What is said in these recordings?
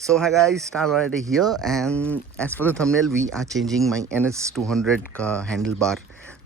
So hi guys, Starlord here, and as for the thumbnail, we are changing my NS200 का handlebar.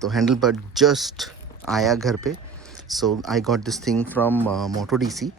तो handlebar just आया घर पे. So I got this thing from Moto DC.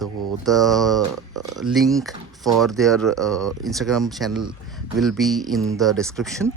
So the link for their Instagram channel will be in the description.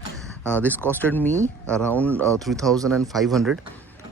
This costed me around 3,500.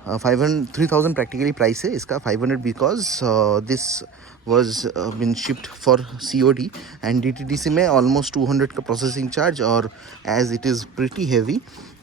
500 3,000 practically price है इसका 500 because this was been shipped for COD and DTDC में almost 200 का processing charge और as it is pretty heavy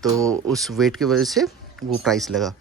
तो उस weight की वजह से वो प्राइस लगा.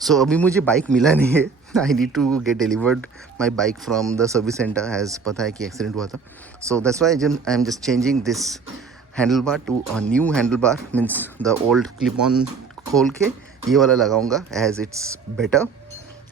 सो अभी मुझे बाइक मिला नहीं है. I need to get delivered my bike from the service centre. As पता है कि एक्सीडेंट हुआ था. So that's why I am just changing this handle bar to a new handle bar. Means the old clip on खोल के ये वाला लगाऊंगा as it's better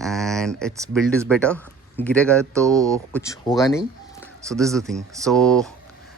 and it's build is better. गिरेगा तो कुछ होगा नहीं. So this the thing. So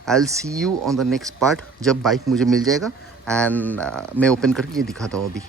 I will see you on the next part जब बाइक मुझे मिल जाएगा एंड मैं ओपन करके ये दिखाता हूँ अभी.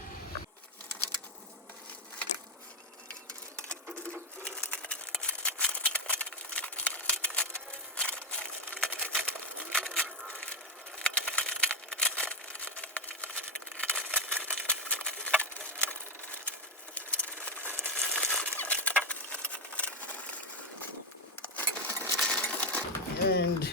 And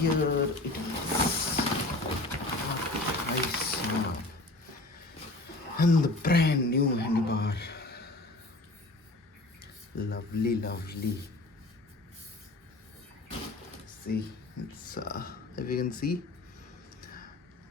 here it is. Nice now. And the brand new handlebar. Lovely, lovely. See, it's if you can see,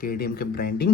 KTM के branding.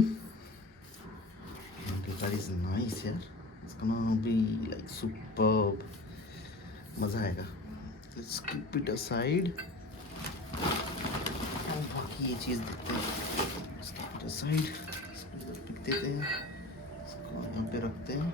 Handlebar is nice here. It's gonna be like superb. मजा आएगा. Let's keep it aside. और बाकी ये चीज़ देखते हैं. Side pick देते हैं. इसको यहाँ पे रखते हैं.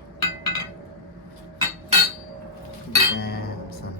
Damn son,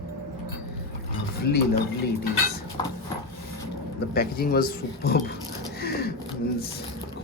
lovely, lovely it is. The packaging was superb. Means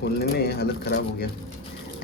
खोलने में हालत ख़राब हो गया.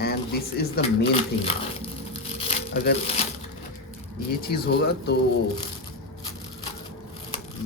And this is the main thing. अगर ये चीज़ होगा तो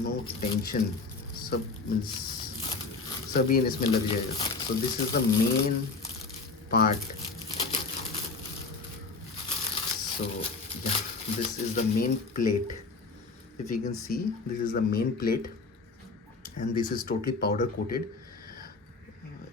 no tension. सभी इसमें लग जाएगा. So this is the main part. So yeah, this is the main plate. If you can see, this is the main plate and this is totally powder coated.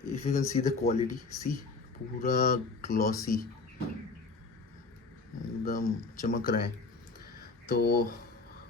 If you can see the quality, see, पूरा glossy, एकदम चमक रहा है. तो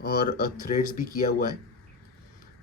और threads भी किया हुआ है.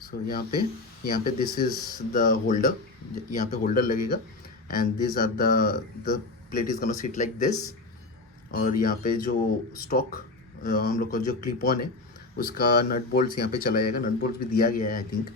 सो यहाँ पे दिस इज़ द होल्डर. यहाँ पे होल्डर लगेगा and this are the plate is gonna sit like this. और यहाँ पे जो स्टॉक हम लोग का जो क्लिप ऑन है उसका नट बोल्ट्स यहाँ पे चला जाएगा. नट बोल्ट्स भी दिया गया है आई थिंक.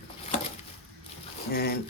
एंड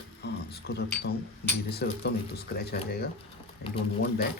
इसको रखता हूँ, धीरे से रखता हूँ नहीं तो स्क्रैच आ जाएगा. I don't want that.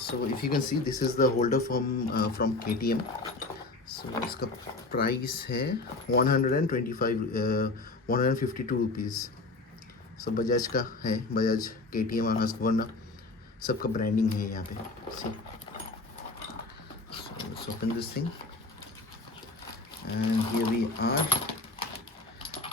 So if you can see this is the holder from KTM. So इसका प्राइस है 152 रुपीज़. सो बजाज का है, बजाज KTM और हस्कवर्ना सबका ब्रांडिंग है यहाँ पे. See, so let's open this thing and here we are.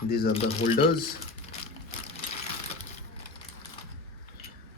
These are the holders.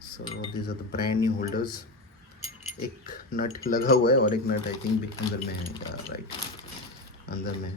So these are the brand new holders. एक नट लगा हुआ है और एक नट आई थिंक भी अंदर में है. राइट, अंदर में है.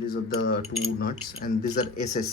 These are the two nuts and these are SS,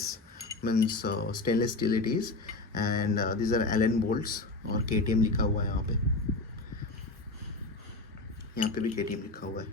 means stainless steel it is. And these are Allen bolts और KTM लिखा हुआ है यहाँ पे. यहाँ पे भी KTM लिखा हुआ है,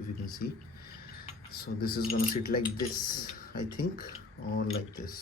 if you can see. So this is gonna sit like this I think, or like this.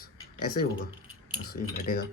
ऐसे ही होगा, ऐसे ही बैठेगा.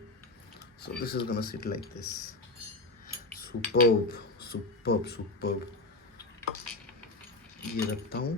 So this is gonna sit like this. Superb, superb, superb. ये रखता हूँ.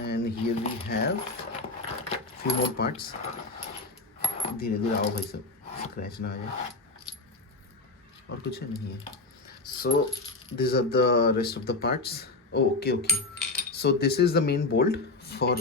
And here we have few more parts. धीरे धीरे आओ भाई सब, स्क्रैच ना आ जाए. और कुछ है नहीं है. So these are the rest of the parts. Oh, okay. So this is the main bolt for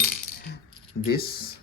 this.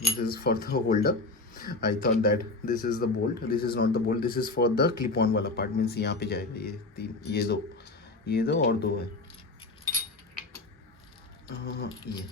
This is for the holder. I thought that this is the bolt. This is not the bolt. This is for the clip-on वाला part. Means यहाँ पे जाएगा ये तीन, ये दो और दो है. ये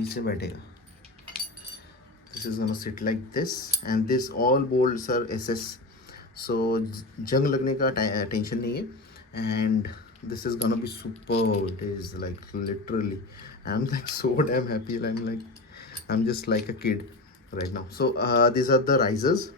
ऐसे बैठेगा. This is gonna sit like this, and this all bolts are SS, so जंग लगने का टेंशन नहीं है. And this is gonna be superb. It is like literally, I'm like so damn happy. I'm just like a kid right now. So these are the risers.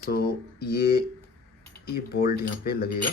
So ये bolt यहाँ पे लगेगा,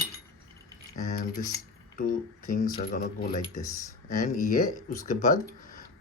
and this two things are gonna go like this, and ये उसके बाद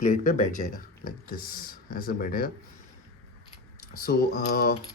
plate पे बैठ जाएगा like this, ऐसे बैठेगा. सो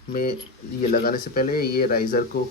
मैं ये लगाने से पहले ये राइज़र को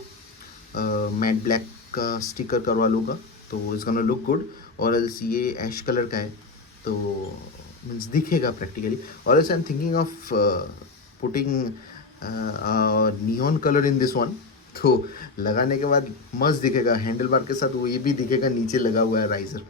मैट ब्लैक का स्टिकर करवा लूँगा, तो इट्स गोना लुक गुड. और एल्स ये ऐश कलर का है, तो मीन्स दिखेगा प्रैक्टिकली. और else I am thinking of putting neon colour in this one, तो लगाने के बाद मस्त दिखेगा हैंडल बार के साथ. वो ये भी दिखेगा नीचे लगा हुआ है riser,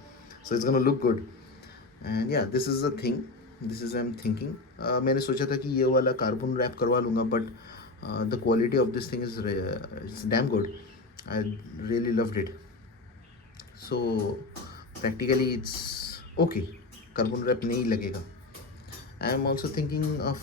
so it's gonna look good. And yeah this is the thing, this is I am thinking. मैंने सोचा था कि ये वाला कार्बन रैप करवा लूँगा, but the quality of this thing is damn good. I really loved it. So practically it's okay, carbon wrap नहीं लगेगा. I am also thinking of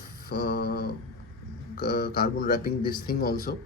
carbon wrapping this thing also.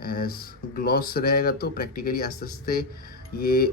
As gloss रहेगा तो practically आस्ते आस्ते ये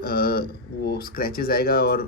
वो scratches आएगा और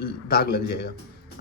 दाग लग जाएगा,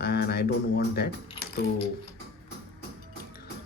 and I don't want that. तो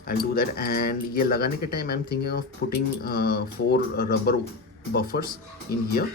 आई डू दैट. एंड ये लगाने के time I am thinking of putting 4 rubber buffers in here,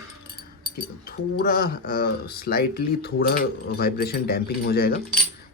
थोड़ा स्लाइटली थोड़ा वाइब्रेशन डैम्पिंग हो जाएगा.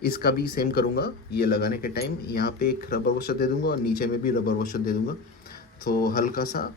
इसका भी सेम करूँगा. ये लगाने के टाइम यहाँ पे एक रबर वॉशर दे दूँगा और नीचे में भी रबर वॉशर दे दूँगा, तो हल्का सा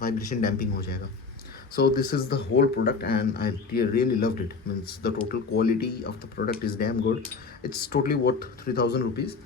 वाइब्रेशन डैम्पिंग हो जाएगा. So this is the whole product, and I really loved it. Means the total quality of the product is damn good. It's totally worth 3,000 rupees.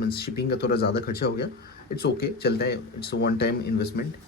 Means shipping का थोड़ा ज़्यादा खर्चा हो गया. It's okay, चलता है. It's a one time investment.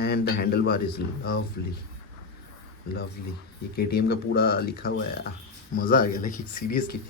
And the handlebar is lovely, lovely. ये KTM का पूरा लिखा हुआ है. मज़ा आ गया, like seriously.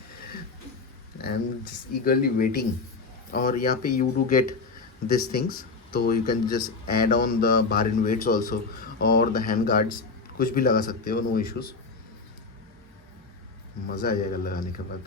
I'm just eagerly waiting. और यहाँ पे you do get these things, तो you can just add on the bar end weights also, और द हैंड गार्ड्स कुछ भी लगा सकते हो, नो इश्यूज़. मज़ा आ जाएगा लगाने के बाद,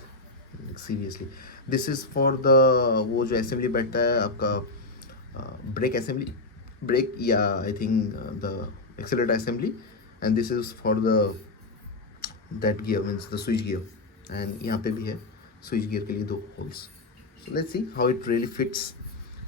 seriously. This is for the वो जो असेंबली बैठता है आपका ब्रेक असेंबली, ब्रेक या I think the accelerator assembly. And this is for the that gear, means the switch gear. And यहाँ पे भी है स्विच गियर के लिए 2 holes. So let's see how it really fits.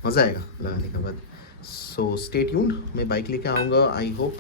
मज़ा आएगा लगाने के बाद. सो स्टे ट्यून्ड, मैं बाइक लेके आऊँगा. I hope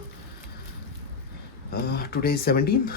today is 17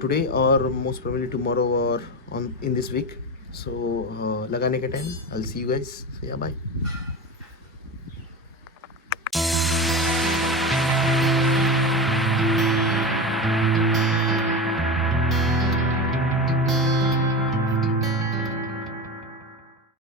today, और मोस्ट प्रोबेबली टुमारो और ऑन इन दिस वीक. सो लगाने के time I will see you guys. So yeah bye.